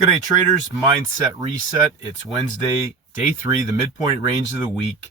Good day, traders. Mindset reset. It's Wednesday, day 3, the midpoint range of the week.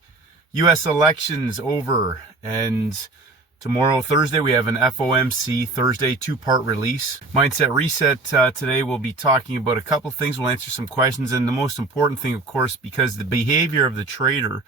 U.S. elections over, and tomorrow, Thursday, we have an FOMC Thursday 2-part release. Mindset reset today, we'll be talking about a couple things. We'll answer some questions, and the most important thing, of course, because the behavior of the trader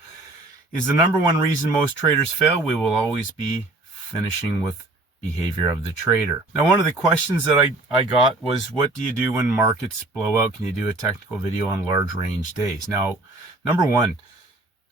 is the number one reason most traders fail, we will always be finishing with behavior of the trader. Now, one of the questions that I got was, what do you do when markets blow out? Can you do a technical video on large range days? Now, number one,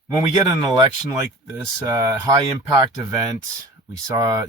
when we get an election like this, high impact event, we saw,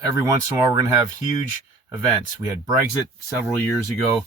every once in a while we're going to have huge events. We had Brexit several years ago,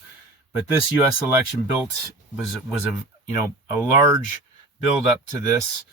but this U.S. election was a large build up to this,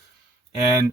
and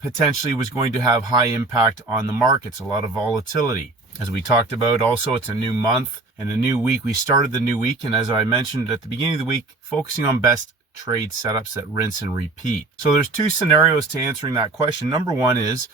potentially was going to have high impact on the markets, a lot of volatility. As we talked about, also, it's a new month and a new week. We started the new week, and as I mentioned at the beginning of the week, focusing on best trade setups that rinse and repeat. So there's two scenarios to answering that question. Number one is,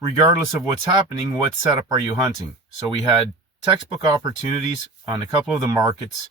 regardless of what's happening, what setup are you hunting? So we had textbook opportunities on a couple of the markets.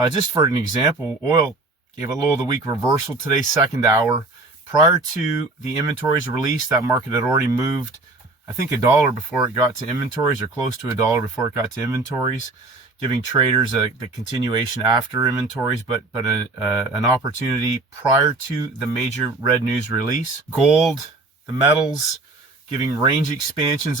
Just for an example, oil gave a low of the week reversal today, second hour. Prior to the inventories release, that market had already moved, I think, $1 before it got to inventories, or close to $1 before it got to inventories, giving traders the continuation after inventories, but an opportunity prior to the major red news release. Gold, the metals, giving range expansions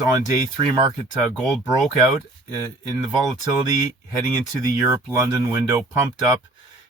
on day 3 market. Gold broke out in the volatility heading into the Europe-London window, pumped up,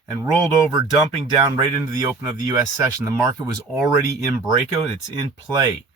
and rolled over, dumping down right into the open of the U.S. session. The market was already in breakout. It's in play,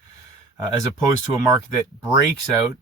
as opposed to a market that breaks out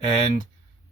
and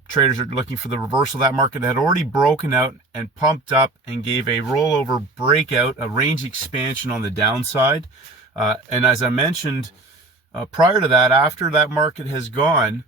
traders are looking for the reversal. That market had already broken out and pumped up and gave a rollover breakout, a range expansion on the downside. And as I mentioned, prior to that, after that market has gone,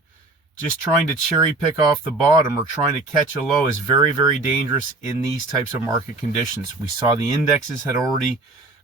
just trying to cherry pick off the bottom or trying to catch a low is very, very dangerous in these types of market conditions. We saw the indexes had already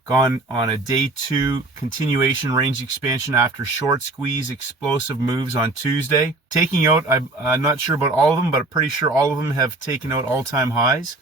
gone on a day 2 continuation range expansion after short squeeze explosive moves on Tuesday. Taking out, I'm not sure about all of them, but I'm pretty sure all of them have taken out all-time highs.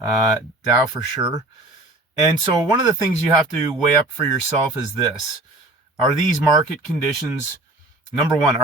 Dow for sure. And so one of the things you have to weigh up for yourself is this. Are these market conditions, number one,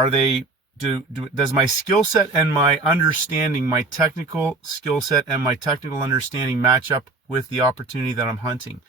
does my skill set and my understanding, my technical skill set and my technical understanding match up with the opportunity that I'm hunting?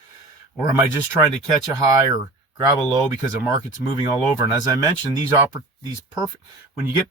Or am I just trying to catch a high or grab a low because the market's moving all over? And as I mentioned, when you get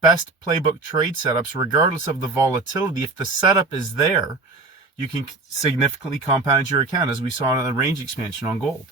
best playbook trade setups, regardless of the volatility, if the setup is there, you can significantly compound your account, as we saw in the range expansion on gold.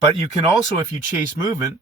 But you can also, if you chase movement,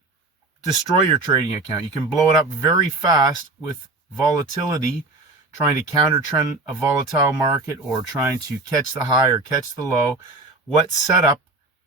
destroy your trading account. You can blow it up very fast with volatility, trying to counter trend a volatile market or trying to catch the high or catch the low. What setup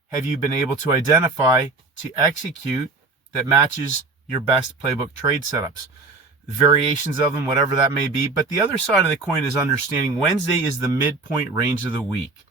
have you been able to identify to execute that matches your best playbook trade setups? Variations of them, whatever that may be. But the other side of the coin is understanding Wednesday is the midpoint range of the week.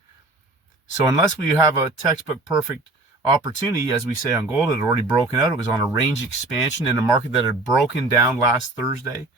So unless we have a textbook perfect opportunity, as we say on gold, it had already broken out. It was on a range expansion in a market that had broken down last Thursday.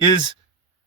Is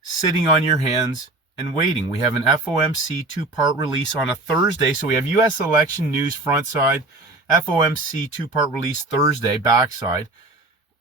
sitting on your hands and waiting. We have an FOMC 2-part release on a Thursday. So we have U.S. election news front side, FOMC 2-part release Thursday backside.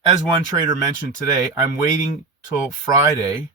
As one trader mentioned today, I'm waiting till Friday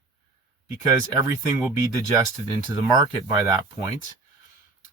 because everything will be digested into the market by that point.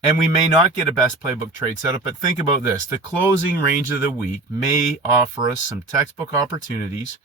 And we may not get a best playbook trade setup, but think about this. The closing range of the week may offer us some textbook opportunities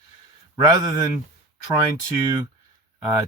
rather than trying to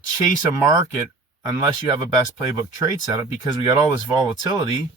chase a market unless you have a best playbook trade setup, because we got all this volatility.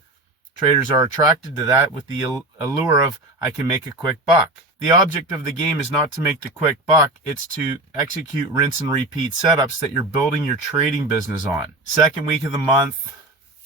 Traders are attracted to that with the allure of, I can make a quick buck. The object of the game is not to make the quick buck. It's to execute rinse and repeat setups that you're building your trading business on. Second week of the month,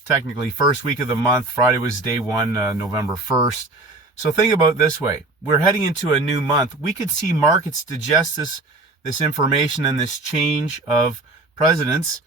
technically first week of the month. Friday was day 1, November 1st. So think about it this way. We're heading into a new month. We could see markets digest this information and this change of presidents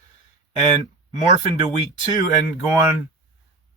and morph into week 2 and go on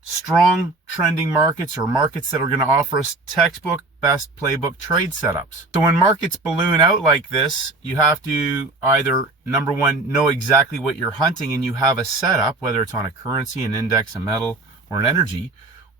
strong trending markets, or markets that are going to offer us textbook best playbook trade setups. So when markets balloon out like this, you have to either, number one, know exactly what you're hunting and you have a setup, whether it's on a currency, an index, a metal, or an energy,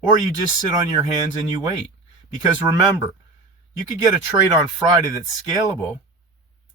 or you just sit on your hands and you wait. Because remember, you could get a trade on Friday that's scalable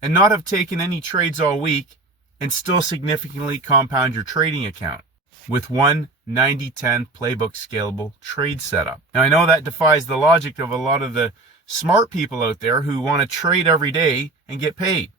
and not have taken any trades all week and still significantly compound your trading account with one 90-10 playbook scalable trade setup. Now, I know that defies the logic of a lot of the smart people out there who want to trade every day and get paid.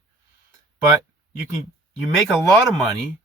But you make a lot of money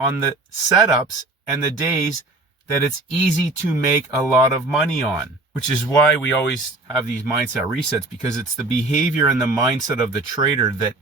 on the setups and the days that it's easy to make a lot of money on, which is why we always have these mindset resets, because it's the behavior and the mindset of the trader that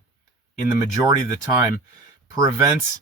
in the majority of the time prevents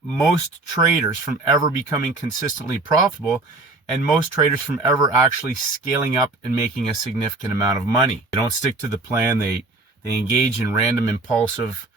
most traders from ever becoming consistently profitable, and most traders from ever actually scaling up and making a significant amount of money. They don't stick to the plan. They engage in random, impulsive,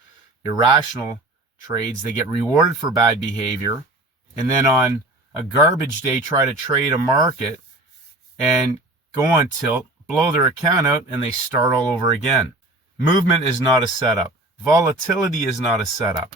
irrational trades. They get rewarded for bad behavior, and then on a garbage day try to trade a market and go on tilt, blow their account out, and they start all over again. Movement is not a setup. Volatility is not a setup.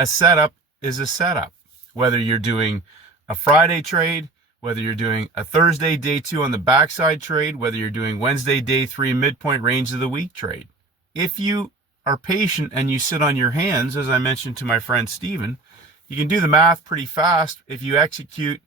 A setup is a setup. Whether you're doing a Friday trade, whether you're doing a Thursday day 2 on the backside trade, whether you're doing Wednesday day 3 midpoint range of the week trade. If you are patient and you sit on your hands, as I mentioned to my friend Steven, you can do the math pretty fast. If you execute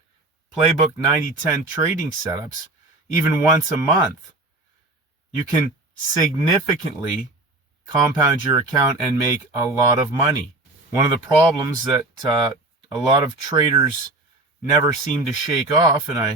playbook 90-10 trading setups, even once a month, you can significantly compound your account and make a lot of money. One of the problems that a lot of traders never seem to shake off, and I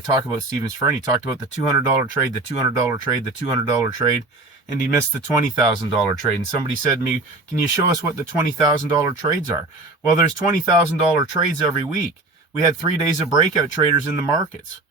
talk about Steven's friend, he talked about the $200 trade, the $200 trade, the $200 trade, and he missed the $20,000 trade. And somebody said to me, can you show us what the $20,000 trades are? Well, there's $20,000 trades every week. We had 3 days of breakout traders in the markets.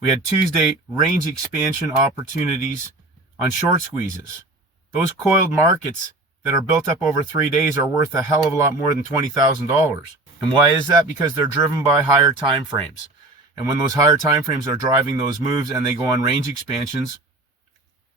We had Tuesday range expansion opportunities on short squeezes. Those coiled markets that are built up over 3 days are worth a hell of a lot more than $20,000. And why is that? Because they're driven by higher time frames. And when those higher time frames are driving those moves and they go on range expansions,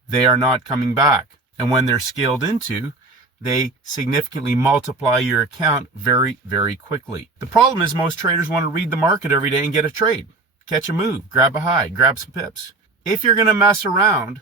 they are not coming back. And when they're scaled into, they significantly multiply your account very, very quickly. The problem is most traders want to read the market every day and get a trade, catch a move, grab a high, grab some pips. If you're going to mess around,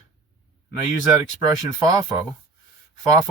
and I use that expression FOFO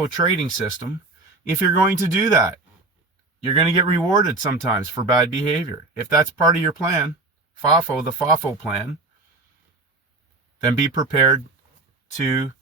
trading system, if you're going to do that, you're going to get rewarded sometimes for bad behavior. If that's part of your plan, the FOFO plan, then be prepared to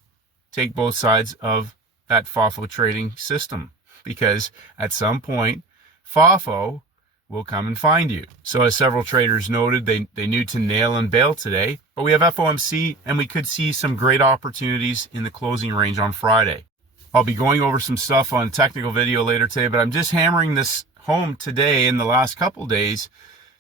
take both sides of that FOFO trading system, because at some point, FOFO will come and find you. So as several traders noted, they knew to nail and bail today, but we have FOMC and we could see some great opportunities in the closing range on Friday. I'll be going over some stuff on technical video later today, but I'm just hammering this home today in the last couple days,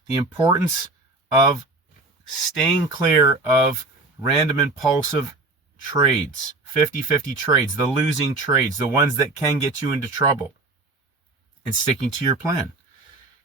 the importance of staying clear of random impulsive trades, 50-50 trades, the losing trades, the ones that can get you into trouble, and sticking to your plan.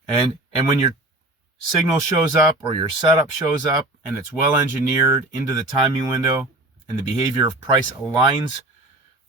And when your signal shows up or your setup shows up and it's well engineered into the timing window and the behavior of price aligns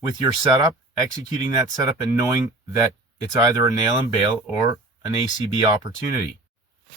with your setup, executing that setup and knowing that it's either a nail and bail or an ACB opportunity.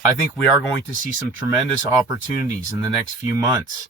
I think we are going to see some tremendous opportunities in the next few months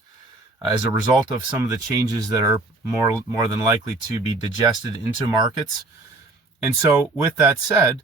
as a result of some of the changes that are more than likely to be digested into markets. And so with that said,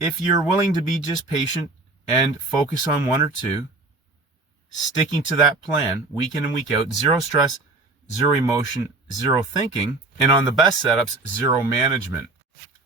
if you're willing to be just patient and focus on one or two, sticking to that plan week in and week out, zero stress, zero emotion, zero thinking, and on the best setups, zero management.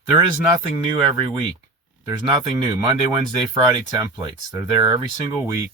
There is nothing new every week. There's nothing new. Monday, Wednesday, Friday templates. They're there every single week.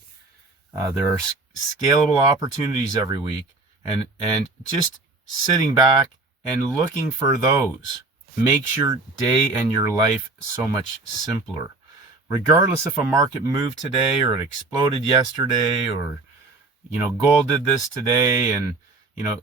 There are scalable opportunities every week. And just sitting back and looking for those makes your day and your life so much simpler. Regardless if a market moved today or it exploded yesterday or, gold did this today and,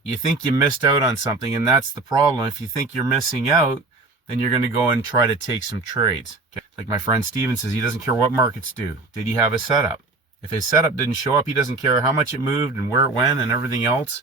you think you missed out on something, and that's the problem. If you think you're missing out, then you're going to go and try to take some trades. Okay? Like my friend Steven says, he doesn't care what markets do. Did he have a setup? If his setup didn't show up, he doesn't care how much it moved and where it went and everything else.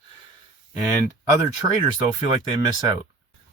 And other traders, though, feel like they miss out.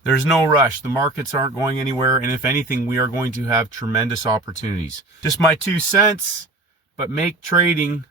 There's no rush. The markets aren't going anywhere. And if anything, we are going to have tremendous opportunities. Just my 2 cents, but make trading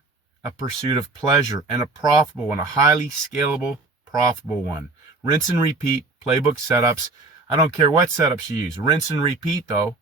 a pursuit of pleasure and a profitable one, a highly scalable, profitable one. Rinse and repeat, playbook setups. I don't care what setups you use. Rinse and repeat, though,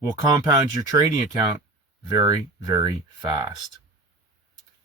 will compound your trading account very, very fast.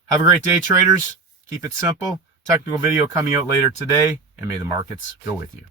Have a great day, traders. Keep it simple. Technical video coming out later today, and may the markets go with you.